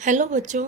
Hello बच्चों।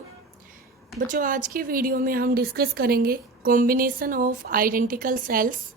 आज की वीडियो में हम डिस्कस करेंगे कॉम्बिनेशन ऑफ आइडेंटिकल सेल्स।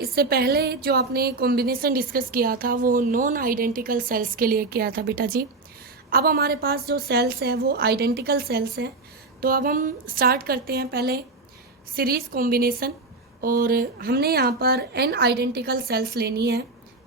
इससे पहले जो आपने कॉम्बिनेशन डिस्कस किया था वो नॉन आइडेंटिकल सेल्स के लिए किया था बेटा जी। अब हमारे पास जो सेल्स हैं वो आइडेंटिकल सेल्स हैं। तो अब हम स्टार्ट करते हैं पहले सीरीज़ कॉम्बिनेशन। और हमने यहाँ पर n आइडेंटिकल सेल्स लेनी है,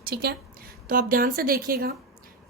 ठीक है। तो आप ध्यान से देखिएगा,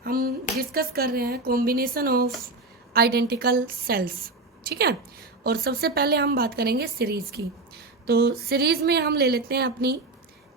हम डिस्कस कर रहे हैं कॉम्बिनेशन ऑफ आइडेंटिकल सेल्स, ठीक है। और सबसे पहले हम बात करेंगे सीरीज़ की। तो सीरीज़ में हम ले लेते हैं अपनी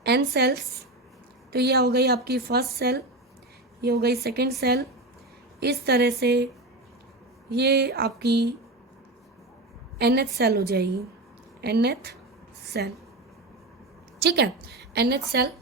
n सेल्स। तो ये हो गई आपकी फर्स्ट सेल, ये हो गई सेकंड सेल, इस तरह से ये आपकी nth सेल हो जाएगी, nth सेल, ठीक है, nth सेल।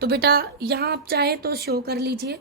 तो बेटा यहाँ आप चाहे तो शो कर लीजिए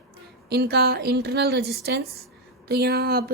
इनका इंटरनल रेजिस्टेंस। तो यहाँ आप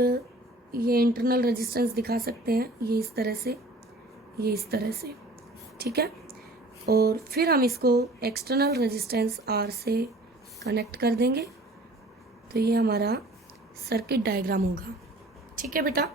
ये इंटरनल रेजिस्टेंस दिखा सकते हैं, ये इस तरह से, ये इस तरह से, ठीक है। और फिर हम इसको एक्सटर्नल रेजिस्टेंस R से कनेक्ट कर देंगे। तो ये हमारा सर्किट डायग्राम होगा, ठीक है बेटा।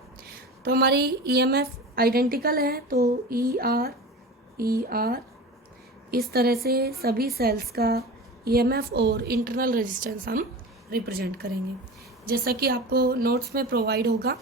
तो हमारी EMF आइडेंटिकल है, तो ER इस तरह से सभी सेल्स का EMF और इंटरनल रेजिस्टेंस हम रिप्रेजेंट करेंगे, जैसा कि आपको नोट्स में प्रोवाइड होगा,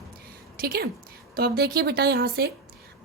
ठीक है। तो अब देखिए बेटा, यहाँ से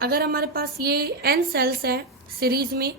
अगर हमारे पास ये n सेल्स हैं सीरीज़ में,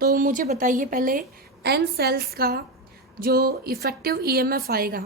तो मुझे बताइए पहले n सेल्स का जो इफ़ेक्टिव EMF आएगा,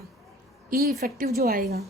E इफ़ेक्टिव जो आएगा।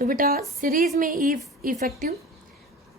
तो बेटा सीरीज़ में E इफ़ेक्टिव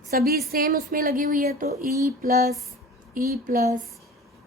सभी सेम उसमें लगी हुई है, तो E plus E plus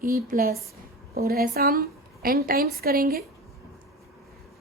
E plus, और ऐसा हम n टाइम्स करेंगे।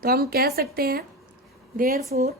तो हम कह सकते हैं देयरफॉर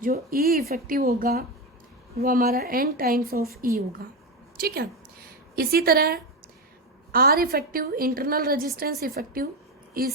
जो E इफ़ेक्टिव होगा वो हमारा n टाइम्स ऑफ E होगा, ठीक है। इसी तरह R effective, internal resistance effective इस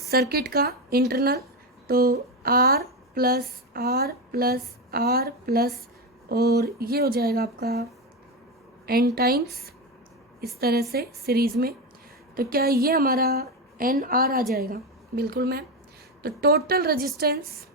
सर्किट का इंटरनल, तो R plus R plus R plus, और ये हो जाएगा आपका n टाइम्स इस तरह से सीरीज़ में। तो क्या ये हमारा NR आ जाएगा? बिल्कुल मैम। तो टोटल रेजिस्टेंस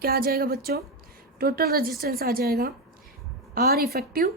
क्या आ जाएगा बच्चों? टोटल रेजिस्टेंस आ जाएगा R इफ़ेक्टिव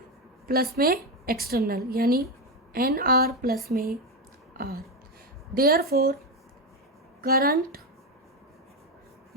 प्लस में एक्सटर्नल, यानी NR प्लस में R। Therefore current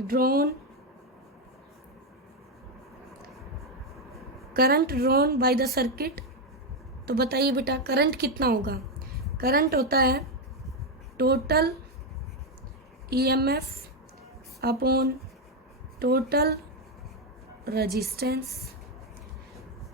drawn by the circuit. तो बताइए बेटा करंट कितना होगा? करंट होता है total EMF upon total resistance.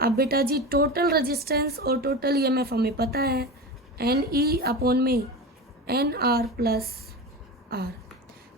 अब बेटा जी टोटल रेजिस्टेंस और टोटल EMF हमें पता है, NE अपॉन में NR प्लस R।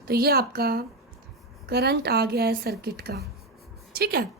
तो ये आपका करंट आ गया है सर्किट का, ठीक है।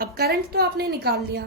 अब करंट तो आपने निकाल लिया।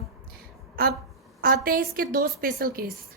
अब आते हैं इसके दो स्पेशल केस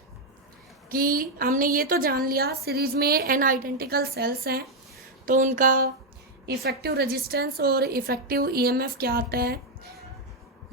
कि हमने ये तो जान लिया सीरीज में n आइडेंटिकल सेल्स हैं तो उनका इफ़ेक्टिव रेजिस्टेंस और इफ़ेक्टिव EMF क्या आता है,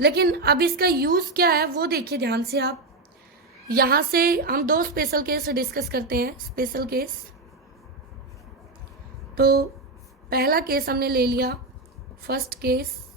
लेकिन अब इसका यूज़ क्या है वो देखिए ध्यान से आप। यहाँ से हम दो स्पेशल केस डिस्कस करते हैं। स्पेशल केस, तो पहला केस हमने ले लिया, first case,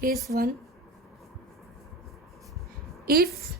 case 1, if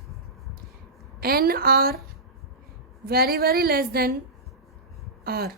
n are very less than R,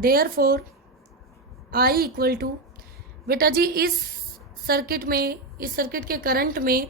therefore I equal to, बेटा जी इस सर्किट के करंट में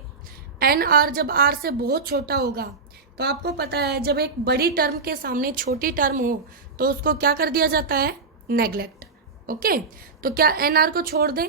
NR जब R से बहुत छोटा होगा, तो आपको पता है जब एक बड़ी टर्म के सामने छोटी टर्म हो तो उसको क्या कर दिया जाता है? नेग्लेक्ट। ओके, तो क्या NR को छोड़ दें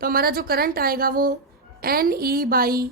तो हमारा जो करंट आएगा वो NE बाई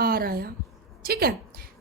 R आया, ठीक है।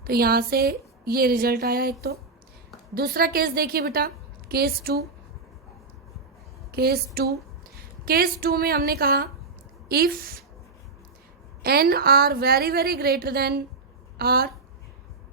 तो यहाँ से ये रिजल्ट आया एक। तो दूसरा केस देखिए बेटा, केस टू में हमने कहा if n are very greater than R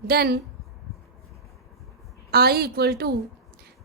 then I equal to,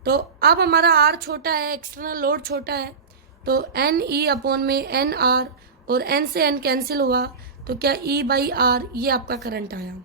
तो अब हमारा R छोटा है, एक्सटर्नल लोड छोटा है, तो NE अपॉन में NR, और N से N कैंसिल हुआ, तो क्या E बाई R ये आपका करंट आया।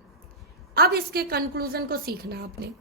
अब इसके कंक्लूजन को सीखना आपने।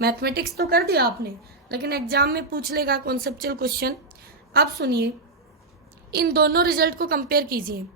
मैथमेटिक्स तो कर दिया आपने, लेकिन एग्जाम में पूछ लेगा कॉन्सेप्चुअल क्वेश्चन। अब सुनिए, इन दोनों रिजल्ट को कंपेयर कीजिए।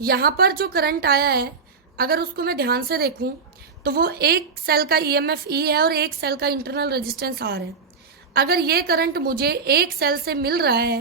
यहाँ पर जो करंट आया है, अगर उसको मैं ध्यान से देखूँ तो वो एक सेल का ईएमएफ ई है और एक सेल का इंटरनल रेजिस्टेंस आर है। अगर ये करंट मुझे एक सेल से मिल रहा है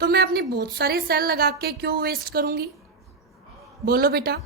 तो मैं अपनी बहुत सारे सेल लगा के क्यों वेस्ट करूँगी? बोलो बेटा,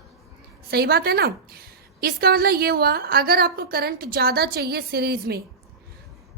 सही बात है ना। इसका मतलब ये हुआ, अगर आपको करंट ज़्यादा चाहिए सीरीज में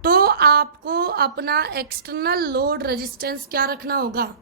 तो आपको अपना एक्सटर्नल लोड रेजिस्टेंस क्या रखना होगा?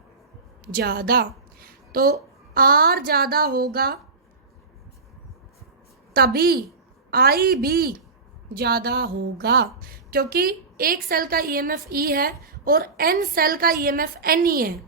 ज़्यादा। तो आर ज़्यादा होगा तभी आई भी ज़्यादा होगा, क्योंकि एक सेल का ईएमएफ ई है और एन सेल का ईएमएफ एन ई है।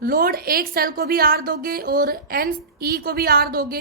लोड एक सेल को भी आर दोगे और एन ई को भी आर दोगे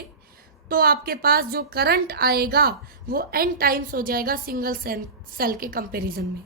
तो आपके पास जो करंट आएगा वो एन टाइम्स हो जाएगा सिंगल सेल के कंपैरिजन में।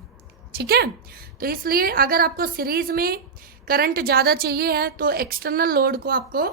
ठीक है, तो इसलिए अगर आपको सीरीज में करंट ज़्यादा चाहिए है तो एक्सटर्नल लोड को आपको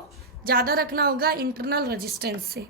ज़्यादा रखना होगा इंटरनल रेजिस्टेंस से।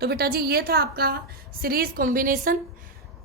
तो बेटा जी, ये था आपका series combination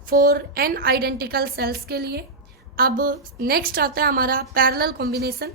for an identical cells के लिए। अब नेक्स्ट आता है हमारा पैरेलल कॉम्बिनेशन।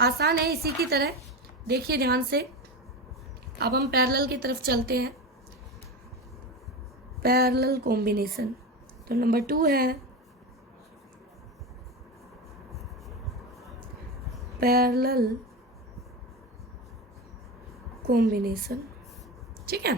आसान है इसी की तरह, देखिए ध्यान से। अब हम पैरेलल की तरफ चलते हैं। पैरेलल कॉम्बिनेशन तो नंबर 2 है पैरेलल कॉम्बिनेशन। ठीक है,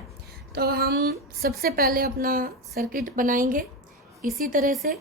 तो हम सबसे पहले अपना सर्किट बनाएंगे इसी तरह से।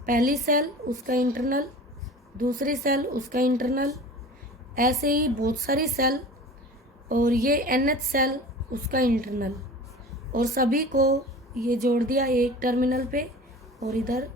पहली सेल उसका इंटरनल, दूसरी सेल उसका इंटरनल, ऐसे ही बहुत सारी सेल, और ये nth सेल उसका इंटरनल, और सभी को ये जोड़ दिया एक टर्मिनल पे और इधर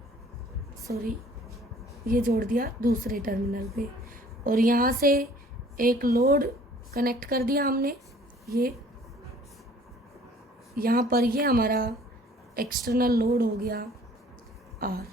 ये जोड़ दिया दूसरे टर्मिनल पे, और यहाँ से एक लोड कनेक्ट कर दिया हमने। ये यहाँ पर ये हमारा एक्सटर्नल लोड हो गया आर।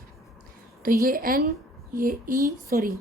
तो ये एन, ये ई, सॉरी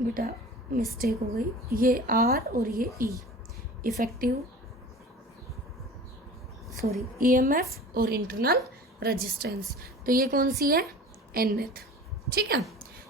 बेटा मिस्टेक हो गई, ये आर और ये ई इफेक्टिव ईएमएफ और इंटरनल रेजिस्टेंस। तो ये कौन सी है? nth। ठीक है,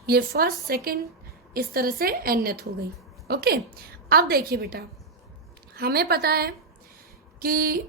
ये फर्स्ट सेकंड इस तरह से nth हो गई। ओके, अब देखिए बेटा, हमें पता है कि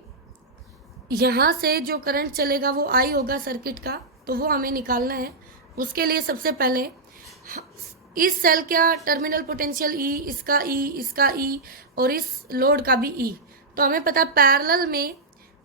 यहाँ से जो करंट चलेगा वो आई होगा सर्किट का, तो वो हमें निकालना है। उसके लिए सबसे पहले इस सेल का टर्मिनल पोटेंशियल ई, इसका ई और इस लोड का भी ई। तो हमें पता है पैरेलल में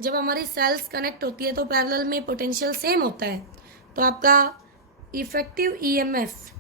जब हमारी सेल्स कनेक्ट होती है तो पैरेलल में पोटेंशियल सेम होता है। तो आपका इफेक्टिव ईएमएफ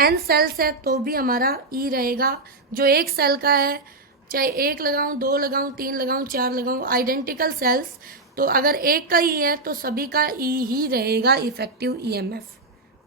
एन सेल्स है तो भी हमारा ई रहेगा। जो एक सेल का है, चाहे एक लगाऊं, दो लगाऊं, तीन लगाऊं, चार लगाऊं, आइडेंटिकल सेल्स, तो अगर एक का ई है तो सभी का ई ही रहेगा effective EMF.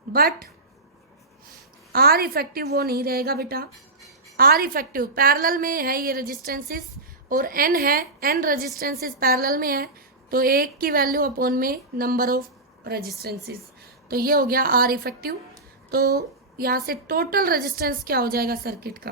But R effective वो नहीं रहेगा बेटा। आर इफेक्टिव पैरेलल में है ये रेजिस्टेंसेस, और एन है, एन रेजिस्टेंसेस पैरेलल में है, तो एक की वैल्यू अपॉन में नंबर ऑफ रेजिस्टेंसेस, तो ये हो गया आर इफेक्टिव। तो यहाँ से टोटल रेजिस्टेंस क्या हो जाएगा सर्किट का?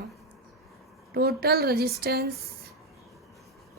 टोटल रेजिस्टेंस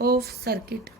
ऑफ सर्किट,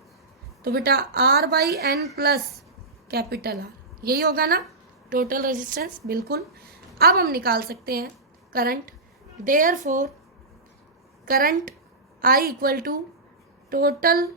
तो बेटा R by n plus capital R, यही होगा ना टोटल रेजिस्टेंस। बिल्कुल। अब हम निकाल सकते हैं current. Therefore current I equal to total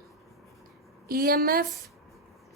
EMF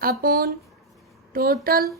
upon total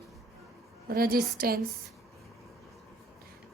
resistance.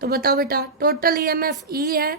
तो बताओ बेटा, टोटल ईएमएफ ई है,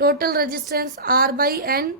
total resistance R by n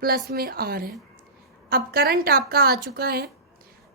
plus में आर है। अब करंट आपका आ चुका है,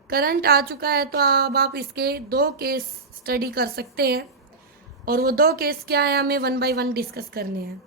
करंट आ चुका है तो अब आप इसके दो केस स्टडी कर सकते हैं, और वो दो केस क्या है हमें 1 बाय 1 डिस्कस करने हैं।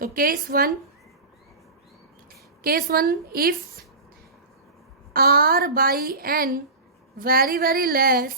तो case one, if R by n very very less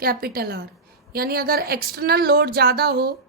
capital R, यानी अगर एक्सटर्नल लोड ज़्यादा हो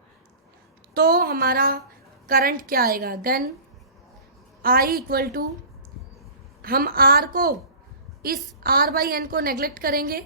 तो हमारा करंट क्या आएगा? देन आई इक्वल टू, हम आर को, इस आर बाई एन को नेग्लेक्ट करेंगे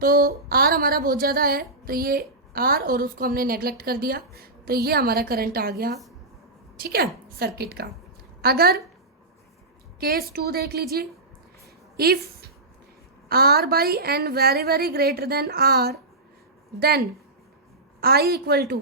तो आर हमारा बहुत ज़्यादा है, तो ये आर और उसको हमने नेग्लेक्ट कर दिया, तो ये हमारा करंट आ गया। ठीक है, सर्किट का। अगर केस 2 देख लीजिए, if R by N very very greater than R, then I equal to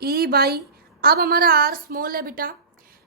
E by, अब हमारा R स्मॉल है बेटा,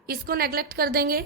इसको नेगलेक्ट कर देंगे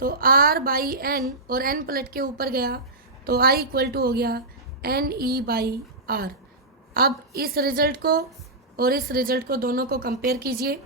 तो R बाई N, और N पलट के ऊपर गया तो I इक्वल टू हो गया N E बाई R। अब इस रिजल्ट को और इस रिजल्ट को दोनों को कंपेयर कीजिए,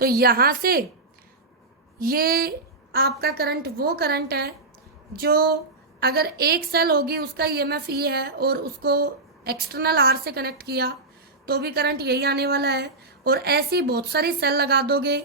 तो यहाँ से ये आपका करंट वो करंट है जो अगर एक सेल होगी उसका ईएमएफ ये है और उसको एक्सटर्नल आर से कनेक्ट किया तो भी करंट यही आने वाला है, और ऐसी बहुत सारी सेल लगा दोगे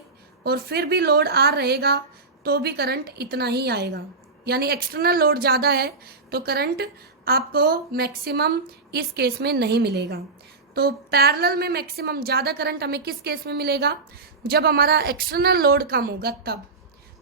और फिर भी लोड आर रहेगा तो भी करंट इतना ही आएगा। यानी एक्सटर्नल लोड ज़्यादा है तो करंट आपको मैक्सिमम इस केस में नहीं मिलेगा। तो पैरेलल में मैक्सिमम ज़्यादा करंट हमें किस केस में मिलेगा, जब हमारा एक्सटर्नल लोड कम होगा तब।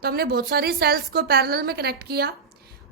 तो हमने बहुत सारी सेल्स को पैरेलल में कनेक्ट किया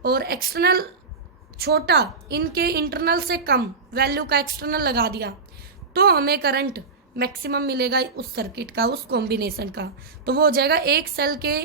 और एक्सटर्नल छोटा, इनके इंटरनल से कम वैल्यू का एक्सटर्नल लगा दिया तो हमें करंट मैक्सिमम मिलेगा उस सर्किट का, उस कॉम्बिनेशन का। तो वो हो जाएगा एक सेल के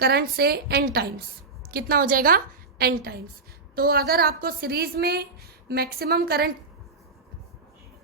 करंट से n टाइम्स। कितना हो जाएगा? n times. तो अगर आपको सीरीज में मैक्सिमम करंट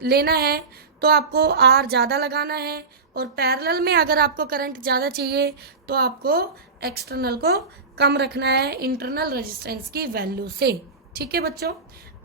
लेना है तो आपको R ज़्यादा लगाना है, और पैरेलल में अगर आपको करंट ज़्यादा चाहिए तो आपको एक्सटर्नल को कम रखना है इंटरनल रेजिस्टेंस की वैल्यू से। ठीक है बच्चों,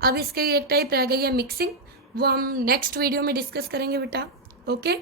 अब इसकी एक टाइप रह गई है मिक्सिंग, वो हम नेक्स्ट वीडियो में डिस्कस करेंगे बेटा। ओके।